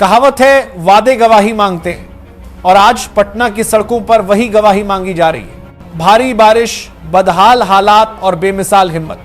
कहावत है, वादे गवाही मांगते हैं, और आज पटना की सड़कों पर वही गवाही मांगी जा रही है। भारी बारिश, बदहाल हालात और बेमिसाल हिम्मत।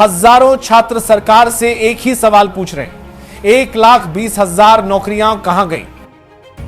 हजारों छात्र सरकार से एक ही सवाल पूछ रहे हैं, 1,20,000 नौकरियां कहां गई?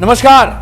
नमस्कार,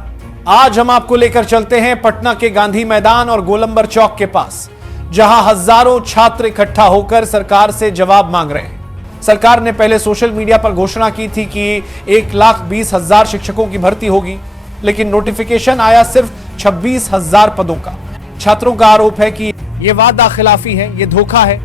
आज हम आपको लेकर चलते हैं पटना के गांधी मैदान और गोलंबर चौक के पास, जहां हजारों छात्र इकट्ठा होकर सरकार से जवाब मांग रहे हैं। सरकार ने पहले सोशल मीडिया पर घोषणा की थी कि 1,20,000 शिक्षकों की भर्ती होगी, लेकिन नोटिफिकेशन आया सिर्फ 26,000 पदों का। छात्रों का आरोप है कि यह वादा खिलाफी है, यह धोखा है,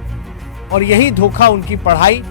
और यही धोखा उनकी पढ़ाई,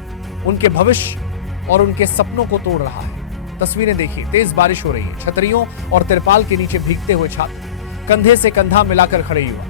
उनके भविष्य और उनके सपनों को तोड़ रहा है। तस्वीरें देखिए, तेज बारिश हो रही है, छतरियों और तिरपाल के नीचे भीगते हुए छात्र, कंधे से कंधा मिलाकर खड़े युवा,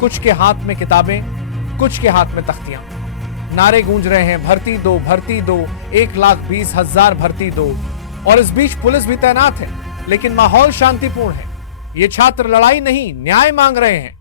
कुछ के हाथ में किताबें, कुछ के हाथ में तख्तियां। नारे गूंज रहे हैं, भर्ती दो, भर्ती दो, 1,20,000 भर्ती दो। और इस बीच पुलिस भी तैनात है, लेकिन माहौल शांतिपूर्ण है। ये छात्र लड़ाई नहीं, न्याय मांग रहे हैं।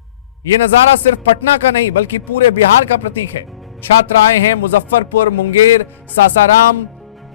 ये नजारा सिर्फ पटना का नहीं, बल्कि पूरे बिहार का प्रतीक है। छात्र आए हैं मुजफ्फरपुर, मुंगेर, सासाराम,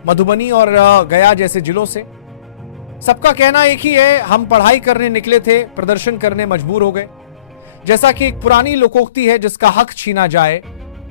मधुबनी और गया जैसे जिलों से। सबका कहना एक ही है, हम पढ़ाई करने निकले थे, प्रदर्शन करने मजबूर हो गए। जैसा कि एक पुरानी लोकोक्ति है, जिसका हक छीना जाए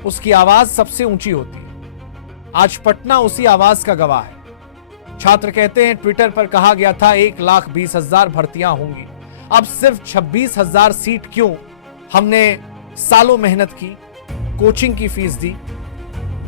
उसकी आवाज सबसे ऊंची होती है। आज पटना उसी आवाज का गवाह है। छात्र कहते हैं, ट्विटर पर कहा गया था 1,20,000 भर्तियां होंगी, अब सिर्फ 26,000 सीट क्यों? हमने सालों मेहनत की, कोचिंग की फीस दी,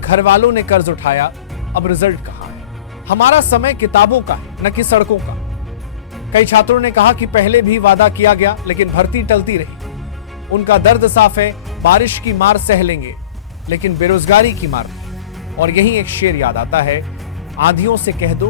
घर वालों ने कर्ज उठाया, अब रिजल्ट कहां है? हमारा समय किताबों का है, न कि सड़कों का। कई छात्रों ने कहा कि पहले भी वादा किया गया, लेकिन भर्ती टलती रही। उनका दर्द साफ है, बारिश की मार सह लेंगे, लेकिन बेरोजगारी की मार नहीं। और यही एक शेर याद आता है, आंधियों से कह दो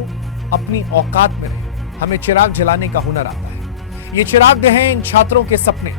अपनी औकात में रहे, हमें चिराग जलाने का हुनर आता है। ये चिराग हैं इन छात्रों के सपने,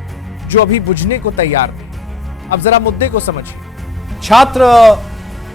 जो अभी बुझने को तैयार नहीं। अब जरा मुद्दे को समझिए। छात्र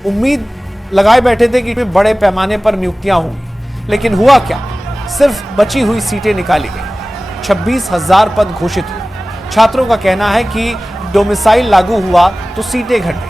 उम्मीद लगाए बैठे थे कि बड़े पैमाने पर नियुक्तियां होंगी, लेकिन हुआ क्या? सिर्फ बची हुई सीटें निकाली गई, 26,000 पद घोषित हुए। छात्रों का कहना है कि डोमिसाइल लागू हुआ तो सीटें घट गई।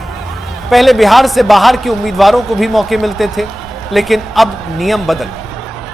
पहले बिहार से बाहर के उम्मीदवारों को भी मौके मिलते थे, लेकिन अब नियम बदल।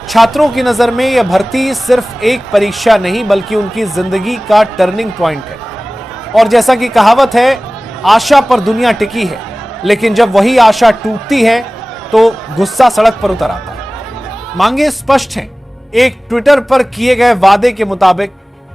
छात्रों की नजर में यह भर्ती सिर्फ एक परीक्षा नहीं, बल्कि उनकी जिंदगी का टर्निंग पॉइंट है। और जैसा कि कहावत है, आशा पर दुनिया टिकी है, लेकिन जब वही आशा टूटती है तो गुस्सा सड़क पर उतर आता है। मांगे स्पष्ट हैं, एक ट्विटर पर किए गए वादे के मुताबिक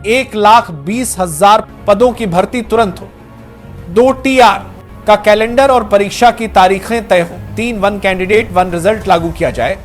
1,20,000 पदों की भर्ती तुरंत हो, 2 TR का कैलेंडर और परीक्षा की तारीखें तय हो, 3 वन कैंडिडेट 1 रिजल्ट लागू किया जाए,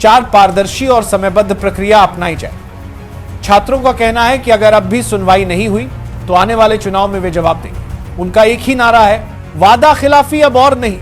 4 पारदर्शी और समयबद्ध प्रक्रिया अपनाई जाए। छात्रों का कहना है कि अगर अब भी सुनवाई नहीं हुई तो आने वाले चुनाव में वे जवाब देंगे। उनका एक ही नारा है, वादा खिलाफी अब और नहीं।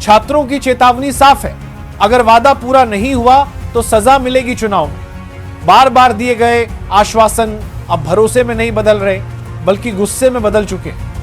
छात्रों की चेतावनी साफ है, अगर वादा पूरा नहीं हुआ तो सजा मिलेगी चुनाव में। बार बार दिए गए आश्वासन अब भरोसे में नहीं बदल रहे, बल्कि गुस्से में बदल चुके हैं।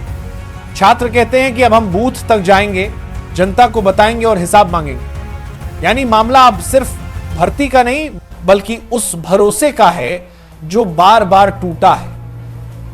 छात्र कहते हैं कि अब हम बूथ तक जाएंगे, जनता को बताएंगे और हिसाब मांगेंगे। यानी मामला अब सिर्फ भर्ती का नहीं, बल्कि उस भरोसे का है जो बार बार टूटा है।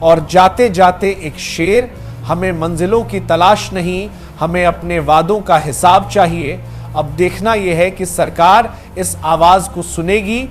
और जाते जाते एक शेर, हमें मंजिलों की तलाश नहीं, हमें अपने वादों का हिसाब चाहिए। अब देखना यह है कि सरकार इस आवाज को सुनेगी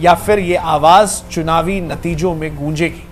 या फिर यह आवाज चुनावी नतीजों में गूंजेगी।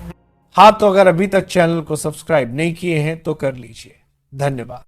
हाँ, तो अगर अभी तक चैनल को सब्सक्राइब नहीं किए हैं तो कर लीजिए। धन्यवाद।